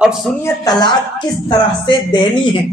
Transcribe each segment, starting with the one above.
اب سنیے طلاق کس طرح سے دینی ہے۔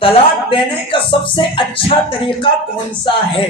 طلاق دینے کا سب سے اچھا طریقہ کون سا ہے؟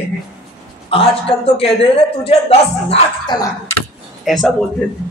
آج کل تو کہہ دے رہے تجھے 10 لاکھ طلاق، ایسا بولتے تھے،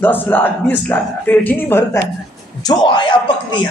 10 لاکھ 20 لاکھ پیٹ ہی نہیں بھرتا ہے، جو آیا پک دیا۔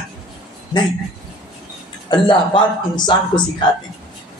نہیں، اللہ پاک انسان کو سکھاتے ہیں۔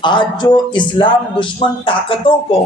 آج جو اسلام دشمن طاقتوں کو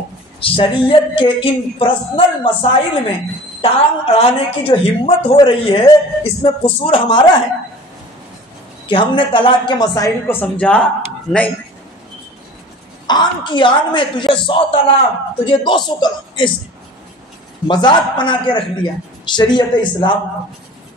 شریعت کے ان پرسنل مسائل میں ٹانگ اڑانے کی جو ہمت ہو رہی ہے، اس میں قصور ہمارا ہے کہ ہم نے طلاق کے مسائل کو سمجھا نہیں۔ آن کی آن میں تجھے 100 طلاق، تجھے 200 طلاق، ایسے مذاق بنا کے رکھ دیا شریعت اسلام۔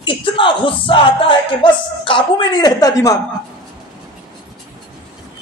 اتنا غصہ آتا ہے کہ بس قابو میں نہیں رہتا دماغ۔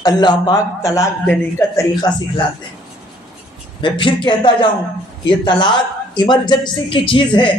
اللہ پاک طلاق دینے کا طریقہ سکھلاتے ہیں۔ میں پھر کہتا جاؤں، یہ طلاق ایمرجنسی کی چیز ہے،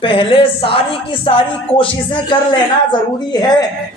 پہلے ساری کی ساری کوششیں کر لینا ضروری ہے۔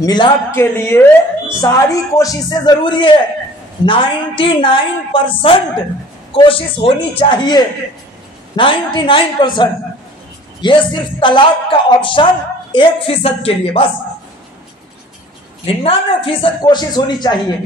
ملاپ کے لیے ساری کوششیں ضروری ہے، 99% کوشش ہونی چاہیے، 99%۔ یہ صرف طلاق کا آپشن 1% کے لیے، بس 99% کوشش ہونی چاہیے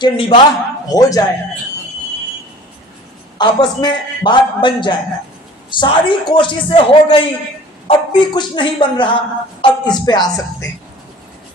کہ نباہ ہو جائے، آپس میں بات بن جائے۔ ساری کوششیں ہو گئی، اب بھی کچھ نہیں بن رہا، اب اس پہ آ سکتے ہیں۔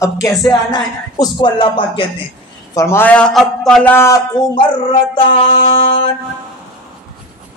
اب کیسے آنا ہے اس کو اللہ پاک کہتے ہیں، فرمایا الطلاق مرتان۔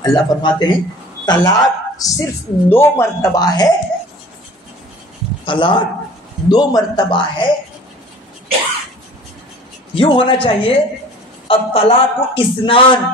اللہ فرماتے ہیں طلاق صرف 2 مرتبہ ہے، طلاق 2 مرتبہ ہے۔ یوں ہونا چاہیے الطلاق اثنان،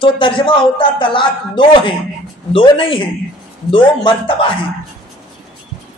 تو ترجمہ ہوتا طلاق 2 ہیں، 2 نہیں ہیں، 2 مرتبہ ہیں۔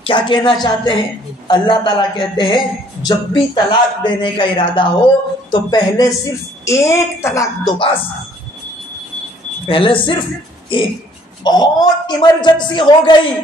کیا کہنا چاہتے ہیں؟ اللہ تعالیٰ کہتے ہیں جب بھی طلاق دینے کا ارادہ ہو تو پہلے صرف 1 طلاق دو، بس پہلے صرف 1۔ بہت ایمرجنسی ہو گئی،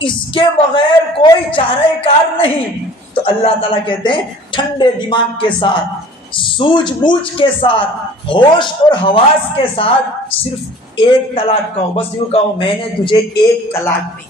اس کے بغیر کوئی چارہ کار نہیں، تو اللہ تعالیٰ کہتے ہیں ٹھنڈے دماغ کے ساتھ، سوجھ بوجھ کے ساتھ، ہوش اور حواس کے ساتھ صرف 1 طلاق کہو، بس یوں کہو میں نے تجھے 1 طلاق دی،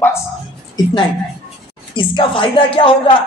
بس اتنا ہی۔ اس کا فائدہ کیا ہوگا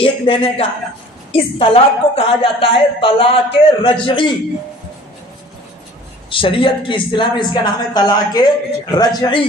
1 دینے کا؟ اس طلاق کو کہا جاتا ہے طلاق رجعی، شریعت کی اصطلاح میں اس کا نام ہے طلاق رجعی۔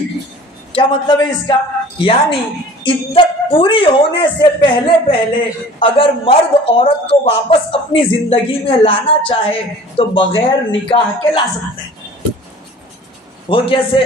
کیا مطلب ہے اس کا؟ یعنی عدت پوری ہونے سے پہلے اگر مرد عورت کو واپس اپنی زندگی میں لانا چاہے تو بغیر نکاح کے لا سکتا ہے۔ وہ کیسے؟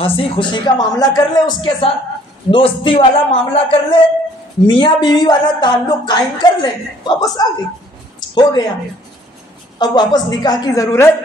ہنسی خوشی کا معاملہ کر لے، اس کے ساتھ دوستی والا معاملہ کر لے، میاں بیوی والا تعلق قائم کر لے، واپس آ گئی، ہو گیا، اب واپس نکاح کی ضرورت۔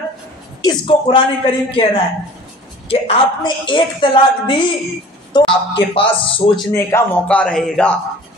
اس کو قرآن کریم کہہ رہا ہے کہ آپ نے 1 طلاق دی تو آپ کے پاس سوچنے کا موقع رہے گا،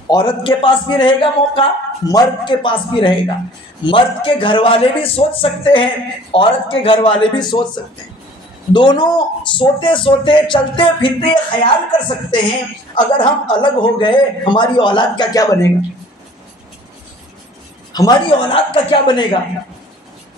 عورت کے پاس بھی رہے گا موقع، مرد کے پاس بھی رہے گا۔ مرد کے گھر والے بھی سوچ سکتے ہیں، عورت کے گھر والے بھی سوچ سکتے ہیں، دونوں سوتے سوتے چلتے پھرتے خیال کر سکتے ہیں اگر ہم الگ ہو گئے ہماری اولاد کا کیا بنے گا، ہماری اولاد کا کیا بنے گا۔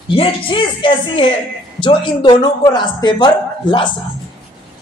یہ چیز ایسی ہے جو ان دونوں کو راستے پر لا سکتے،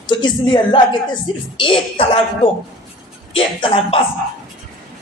تو اس لیے اللہ کہتے ہیں صرف 1 طلاق دو، 1 طلاق بس۔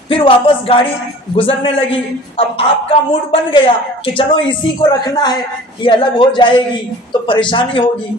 پھر واپس گاڑی گزرنے لگی، اب آپ کا موڈ بن گیا کہ چلو اسی کو رکھنا ہے، یہ الگ ہو جائے گی تو پریشانی ہوگی،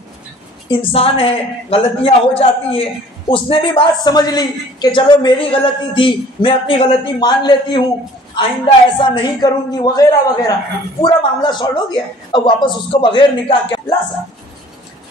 انسان ہے غلطیاں ہو جاتی ہیں، اس نے بھی بات سمجھ لی کہ چلو میری غلطی تھی، میں اپنی غلطی مان لیتی ہوں، آئندہ ایسا نہیں کروں گی وغیرہ وغیرہ، پورا معاملہ سالو ہو گیا، اب واپس اس کو بغیر نکاح کے لا سکتے۔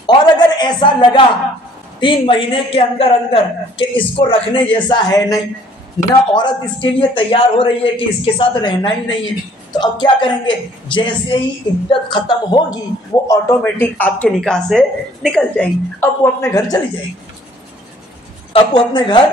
اور اگر ایسا لگا 3 مہینے کے اندر کہ اس کو رکھنے جیسا ہے نہیں، نہ عورت اس کے لیے تیار ہو رہی ہے کہ اس کے ساتھ رہنا ہی نہیں ہے، تو اب کیا کریں گے؟ جیسے ہی عدت ختم ہوگی وہ آٹومیٹک آپ کے نکاح سے نکل جائے گی، اب وہ اپنے گھر چلی جائے گی، اب وہ اپنے گھر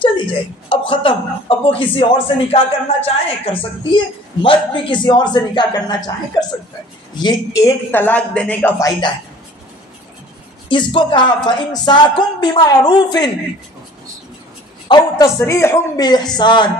چلی جائے گی، اب ختم۔ اب وہ کسی اور سے نکاح کرنا چاہیں کر سکتی ہے، مرد بھی کسی اور سے نکاح کرنا چاہیں کر سکتا ہے۔ یہ 1 طلاق دینے کا فائدہ ہے۔ اس کو کہا فَإِمْسَاكُمْ بِمَعْرُوفٍ او تسریح بِإِحْسَان۔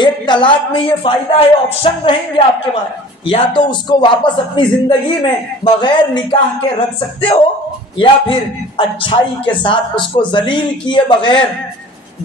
1 طلاق میں یہ فائدہ ہے، آپشن رہیں گے آپ کے پاس، یا تو اس کو واپس اپنی زندگی میں بغیر نکاح کے رکھ سکتے ہو، یا پھر اچھائی کے ساتھ اس کو ذلیل کیے بغیر،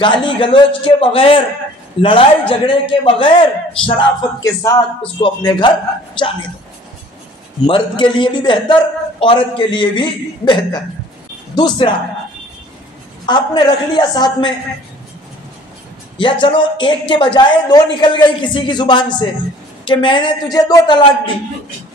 گالی گلوچ کے بغیر، لڑائی جھگڑے کے بغیر شرافت کے ساتھ اس کو اپنے گھر جانے دو۔ مرد کے لیے بھی بہتر، عورت کے لیے بھی بہتر۔ دوسرا، آپ نے رکھ لیا ساتھ میں، یا چلو ایک کے بجائے دو نکل گئی کسی کی زبان سے کہ میں نے تجھے 2 طلاق دی،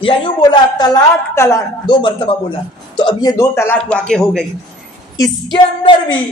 یا یوں بولا طلاق طلاق 2 مرتبہ بولا، تو اب یہ 2 طلاق واقع ہو گئی۔ اس کے اندر بھی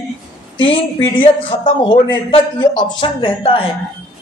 3 پیریڈ ختم ہونے تک یہ آپشن رہتا ہے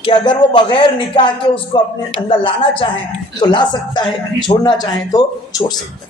کہ اگر وہ بغیر نکاح کے اس کو اپنے اندر لانا چاہیں تو لا سکتا ہے، چھوڑنا چاہیں تو چھوڑ سکتا ہے۔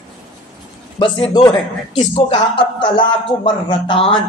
بس یہ 2 ہیں۔ اس کو کہا الطلاق مرتان،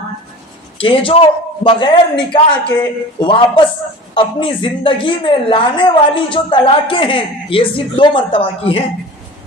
کہ جو بغیر نکاح کے واپس اپنی زندگی میں لانے والی جو طلاقیں ہیں یہ صرف 2 مرتبہ کی ہیں،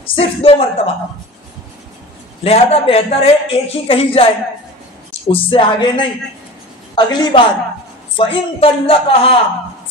صرف 2 مرتبہ۔ لہذا بہتر ہے ایک ہی کہی جائے، اس سے آگے نہیں۔ اگلی بات، فَإِن طَلَّقَهَا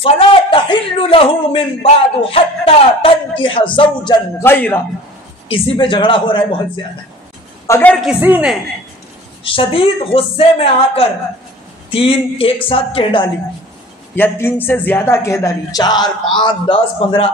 فَلَا تَحِلُّ لَهُ مِن بَعْدُ حَتَّى تَنكِحَ زَوْجًا غَيْرَهُ۔ اسی پہ جھگڑا ہو رہا ہے بہت زیادہ۔ اگر کسی نے شدید غصے میں آ کر 3 ایک ساتھ کہہ ڈالی، یا 3 سے زیادہ کہہ ڈالی، 4 5 10 15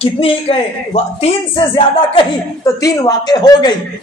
کتنی ہی کہے، 3 سے زیادہ کہی تو 3 واقع ہو گئی۔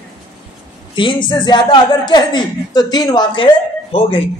3 سے زیادہ اگر کہہ دی تو 3 واقع ہو گئی۔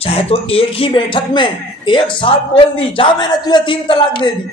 چاہے تو ایک ہی بیٹھک میں ایک ساتھ بول دی، جا میں نے تجھے 3 طلاق دے دی،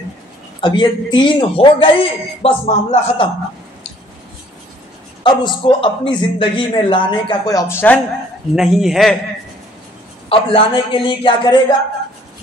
اب یہ 3 ہو گئی، بس معاملہ ختم۔ اب اس کو اپنی زندگی میں لانے کا کوئی آپشن نہیں ہے۔ اب لانے کے لیے کیا کرے گا؟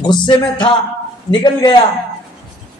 غصے میں تھا، نکل گیا،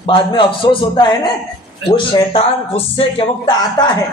بعد میں افسوس ہوتا ہے نا۔ وہ شیطان غصے کے وقت آتا ہے،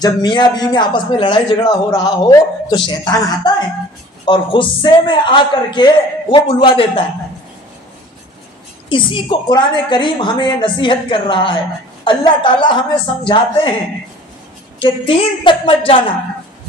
جب میاں بیوی میں آپس میں لڑائی جھگڑا ہو رہا ہو تو شیطان آتا ہے اور غصے میں آ کر کے وہ بلوا دیتا ہے۔ اسی کو قرآن کریم ہمیں یہ نصیحت کر رہا ہے۔ اللہ تعالیٰ ہمیں سمجھاتے ہیں کہ 3 تک مت جانا۔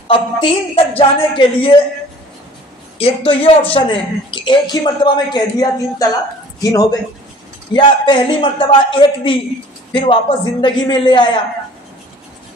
اب 3 تک جانے کے لیے ایک تو یہ آپشن ہے کہ ایک ہی مرتبہ میں کہہ دیا 3 طلاق، 3 ہو گئی، یا پہلی مرتبہ 1 دی پھر واپس زندگی میں لے آیا،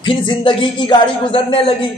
پھر زندگی کی گاڑی گزرنے لگی،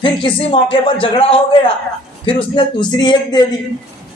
پھر کسی موقع پر جھگڑا ہو گیا، پھر اس نے دوسری 1 دے دی،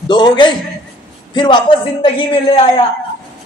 2 ہو گئی، پھر واپس زندگی میں لے آیا،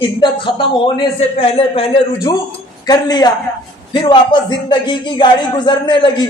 عدت ختم ہونے سے پہلے پہلے رجوع کر لیا، پھر واپس زندگی کی گاڑی گزرنے لگی،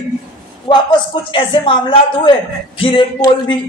واپس کچھ ایسے معاملات ہوئے، پھر 1 بول دی،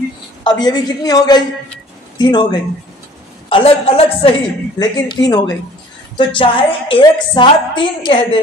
اب یہ بھی کتنی ہو گئی؟ 3 ہو گئی۔ الگ الگ صحیح لیکن 3 ہو گئی۔ تو چاہے ایک ساتھ 3 کہہ دے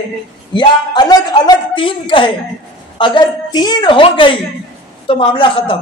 یا الگ الگ 3 کہے، اگر 3 ہو گئی تو معاملہ ختم۔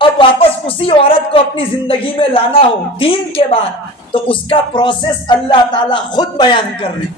اب واپس اسی عورت کو اپنی زندگی میں لانا ہو 3 کے بعد تو اس کا پروسیس اللہ تعالیٰ خود بیان کر رہے۔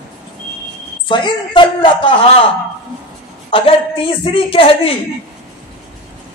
فَإِن طَلَّقَهَا، اگر تیسری کہہ دی،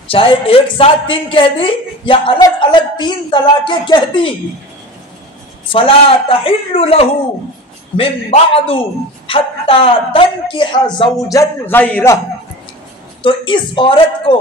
چاہے ایک ساتھ 3 کہہ دی یا الگ الگ 3 طلاقیں کہہ دی، فَلَا تَحِلُّ لَهُ مِن بَعْدُ حَتَّى تَنكِحَ زَوْجًا غَيْرَهُ، تو اس عورت کو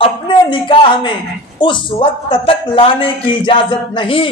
اپنے نکاح میں اس وقت تک لانے کی اجازت نہیں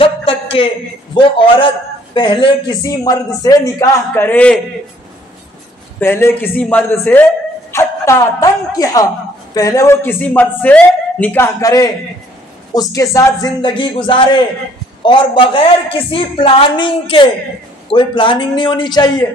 جب تک کہ وہ عورت پہلے کسی مرد سے نکاح کرے، پہلے کسی مرد سے، حتی تنکح، پہلے وہ کسی مرد سے نکاح کرے، اس کے ساتھ زندگی گزارے، اور بغیر کسی پلاننگ کے، کوئی پلاننگ نہیں ہونی چاہیے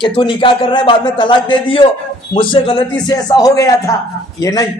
کہ تو نکاح کر رہا ہے بعد میں طلاق دے دیو، مجھ سے غلطی سے ایسا ہو گیا تھا، یہ نہیں۔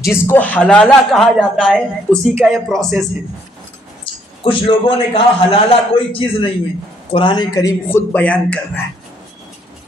جس کو حلالہ کہا جاتا ہے اسی کا یہ پروسیس ہے۔ کچھ لوگوں نے کہا حلالہ کوئی چیز نہیں ہے، قرآن کریم خود بیان کر رہا ہے۔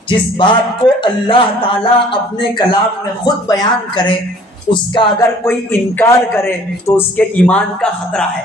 جس بات کو اللہ تعالیٰ اپنے کلام میں خود بیان کرے، اس کا اگر کوئی انکار کرے تو اس کے ایمان کا خطرہ ہے۔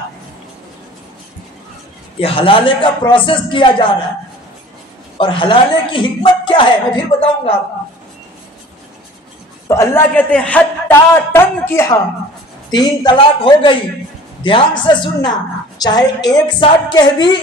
یہ حلالے کا پروسیس کیا جا رہا ہے، اور حلالے کی حکمت کیا ہے میں پھر بتاؤں گا آپ کو۔ تو اللہ کہتے ہیں حتی تنکح، 3 طلاق ہو گئی، دھیان سے سننا، چاہے ایک ساتھ کہہ دی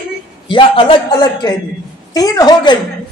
یا الگ الگ کہہ دی، 3 ہو گئی،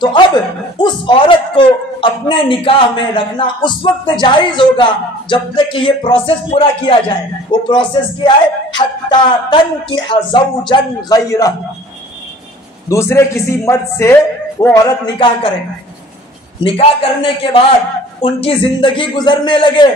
تو اب اس عورت کو اپنے نکاح میں رکھنا اس وقت جائز ہوگا جب تک کہ یہ پروسیس پورا کیا جائے۔ وہ پروسیس کیا ہے؟ حتی تنکح زوجا غیرہ، دوسرے کسی مرد سے وہ عورت نکاح کرے، نکاح کرنے کے بعد ان کی زندگی گزرنے لگے،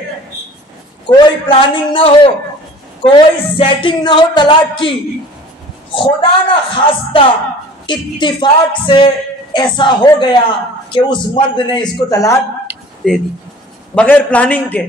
کوئی پلاننگ نہ ہو، کوئی سیٹنگ نہ ہو طلاق کی، خدا نہ خواستہ اتفاق سے ایسا ہو گیا کہ اس مرد نے اس کو طلاق دے دی، بغیر پلاننگ کے،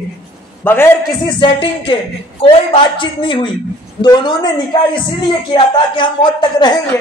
بغیر کسی سیٹنگ کے، کوئی بات چیت نہیں ہوئی، دونوں نے نکاح اسی لیے کیا تھا کہ ہم موت تک رہیں گے،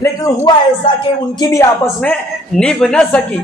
لیکن ہوا ایسا کہ ان کی بھی آپس میں نبھ نہ سکی،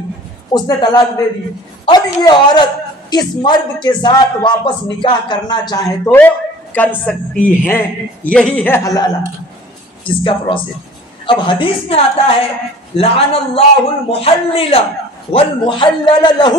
اس نے طلاق دے دی۔ اب یہ عورت اس مرد کے ساتھ واپس نکاح کرنا چاہے تو کر سکتی ہیں، یہی ہے حلالہ جس کا پروسیس۔ اب حدیث میں آتا ہے لعن اللہ المحلل والمحلل لہ،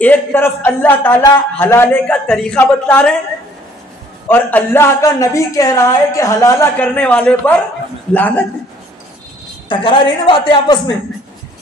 ایک طرف اللہ تعالی حلالے کا طریقہ بتلا رہے ہیں اور اللہ کا نبی کہہ رہا ہے کہ حلالہ کرنے والے پر لعنت ہے۔ ٹکرا رہی نا باتیں آپس میں،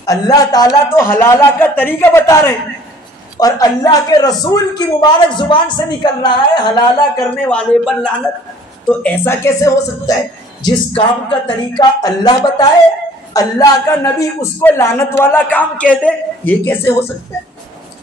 اللہ تعالیٰ تو حلالہ کا طریقہ بتا رہے ہیں اور اللہ کے رسول کی مبارک زبان سے نکل رہا ہے حلالہ کرنے والے پر لعنت۔ تو ایسا کیسے ہو سکتا ہے؟ جس کام کا طریقہ اللہ بتائے، اللہ کا نبی اس کو لعنت والا کام کہہ دے، یہ کیسے ہو سکتا ہے؟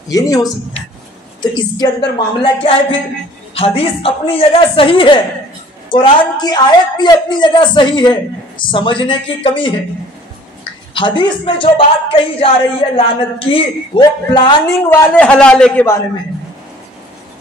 یہ نہیں ہو سکتا ہے۔ تو اس کے اندر معاملہ کیا ہے پھر؟ حدیث اپنی جگہ صحیح ہے، قرآن کی آیت بھی اپنی جگہ صحیح ہے، سمجھنے کی کمی ہے۔ حدیث میں جو بات کہی جا رہی ہے لعنت کی، وہ پلاننگ والے حلالے کے بارے میں ہے۔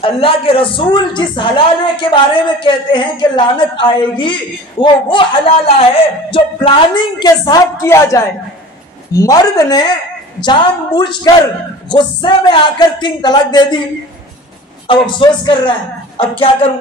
اللہ کے رسول جس حلالے کے بارے میں کہتے ہیں کہ لعنت آئے گی، وہ حلالہ ہے جو پلاننگ کے ساتھ کیا جائے۔ مرد نے جان بوجھ کر غصے میں آ کر 3 طلاق دے دی، اب افسوس کر رہا ہے اب کیا کروں،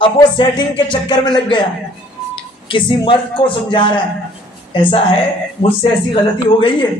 اب وہ سیٹنگ کے چکر میں لگ گیا، کسی مرد کو سمجھا رہا ہے ایسا ہے مجھ سے ایسی غلطی ہو گئی ہے،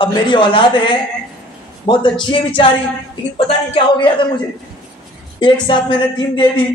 اب میری اولاد ہے بہت اچھی ہے بیچاری، لیکن پتہ نہیں کیا ہو گیا تھا مجھے، ایک ساتھ میں نے 3 دے دی،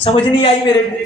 سمجھ نہیں آئی میرے کو،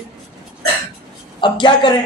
اب کیا کریں؟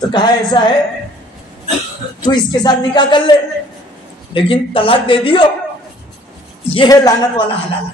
تو کہا ایسا ہے تو اس کے ساتھ نکاح کر لے، لیکن طلاق دے دیو۔ یہ ہے لعنت والا حلالہ،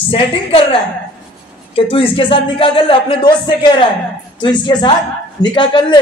سیٹنگ کر رہا ہے کہ تو اس کے ساتھ نکاح کر لے، اپنے دوست سے کہہ رہا ہے تو اس کے ساتھ نکاح کر لے،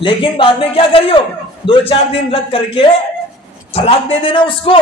لیکن بعد میں کیا کریو، 2-4 دن رکھ کر کے طلاق دے دینا اس کو،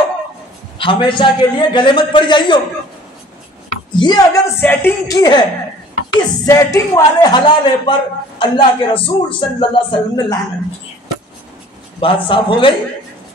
ہمیشہ کے لیے گلے مت پڑ جائیو۔ یہ اگر سیٹنگ کی ہے، اس سیٹنگ والے حلالے پر اللہ کے رسول صلی اللہ علیہ وسلم نے لعنت کی ہے۔ بات صاف ہو گئی؟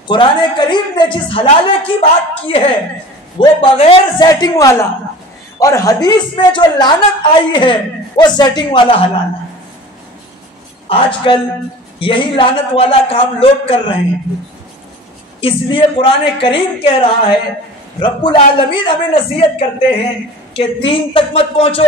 قرآن کریم نے جس حلالے کی بات کی ہے وہ بغیر سیٹنگ والا، اور حدیث میں جو لعنت آئی ہے وہ سیٹنگ والا حلال ہے۔ آج کل یہی لعنت والا کام لوگ کر رہے ہیں، اس لیے قرآن کریم کہہ رہا ہے، رب العالمین ہمیں نصیحت کرتے ہیں کہ 3 تک مت پہنچو۔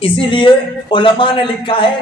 اسی لیے علماء نے لکھا ہے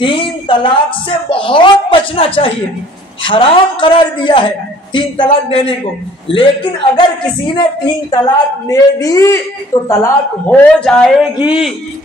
3 طلاق سے بہت بچنا چاہیے، حرام قرار دیا ہے 3 طلاق دینے کو، لیکن اگر کسی نے 3 طلاق دے دی تو طلاق ہو جائے گی۔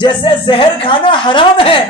جیسے زہر کھانا حرام ہے،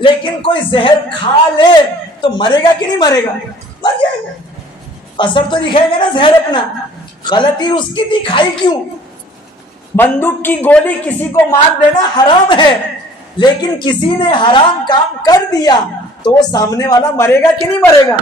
لیکن کوئی زہر کھا لے تو مرے گا کہ نہیں مرے گا؟ مر جائے گا، اثر تو دکھائے گا نا زہر اپنا، غلطی اس کی دکھائی کیوں؟ بندوق کی گولی کسی کو مار دینا حرام ہے، لیکن کسی نے حرام کام کر دیا تو وہ سامنے والا مرے گا کہ نہیں مرے گا؟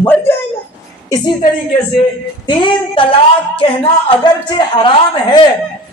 مر جائے گا۔ اسی طریقے سے 3 طلاق کہنا اگرچہ حرام ہے،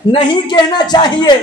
نہیں کہنا چاہیے،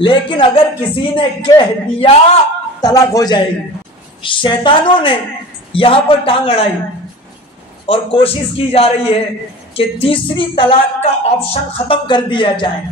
لیکن اگر کسی نے کہہ دیا طلاق ہو جائے گی۔ شیطانوں نے یہاں پر ٹانگ اڑائی اور کوشش کی جا رہی ہے کہ تیسری طلاق کا آپشن ختم کر دیا جائے۔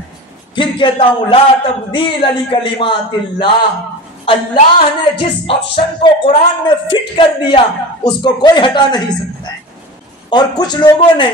پھر کہتا ہوں لا تبدیل لکلمات اللہ، اللہ نے جس آپشن کو قرآن میں فٹ کر دیا اس کو کوئی ہٹا نہیں سکتا ہے۔ اور کچھ لوگوں نے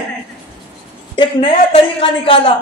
ایک نیا طریقہ نکالا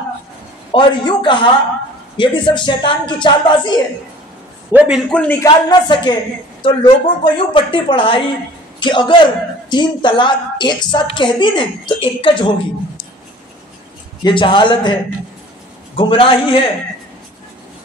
اور یوں کہا، یہ بھی سب شیطان کی چال بازی ہے، وہ بالکل نکال نہ سکے تو لوگوں کو یوں پٹی پڑھائی کہ اگر 3 طلاق ایک ساتھ کہہ دی نا تو ایکج ہوگی۔ یہ جہالت ہے، گمراہی ہے۔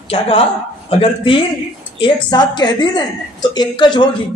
کیا کہا؟ اگر 3 ایک ساتھ کہہ دی نا تو ایکج ہوگی،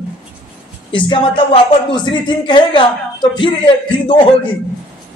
اس کا مطلب واپس دوسری 3 کہے گا تو پھر 1 پھر 2 ہوگی،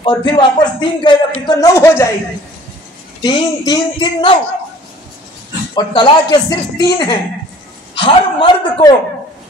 اور پھر واپس 3 کہے گا پھر تو 9 ہو جائے گی۔ 3 3 3 9، اور طلاق صرف 3 ہیں۔ ہر مرد کو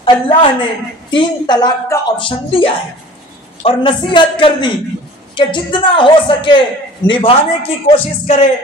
اللہ نے 3 طلاق کا آپشن دیا ہے اور نصیحت کر دی کہ جتنا ہو سکے نبھانے کی کوشش کرے،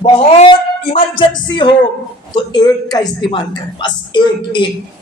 بہت ایمرجنسی ہو تو 1 کا استعمال کرے، بس ایک۔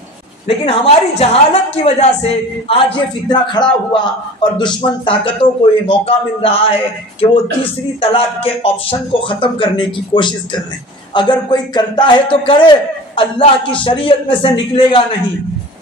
لیکن ہماری جہالت کی وجہ سے آج یہ فتنہ کھڑا ہوا اور دشمن طاقتوں کو یہ موقع مل رہا ہے کہ وہ تیسری طلاق کے آپشن کو ختم کرنے کی کوشش کر رہے ہیں۔ اگر کوئی کرتا ہے تو کرے، اللہ کی شریعت میں سے نکلے گا نہیں۔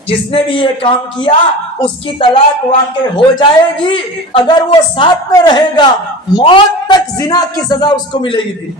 جس نے بھی یہ کام کیا اس کی طلاق واقع ہو جائے گی، اگر وہ ساتھ میں رہے گا موت تک زنا کی سزا اس کو ملے گی۔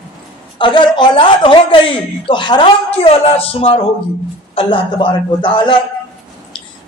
اگر اولاد ہو گئی تو حرام کی اولاد شمار ہوگی۔ اللہ تبارک و تعالی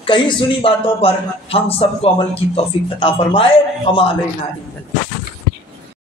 کہیں سنی باتوں پر ہم سب کو عمل کی توفیق عطا فرمائے۔ وما علینا الا البلاغ۔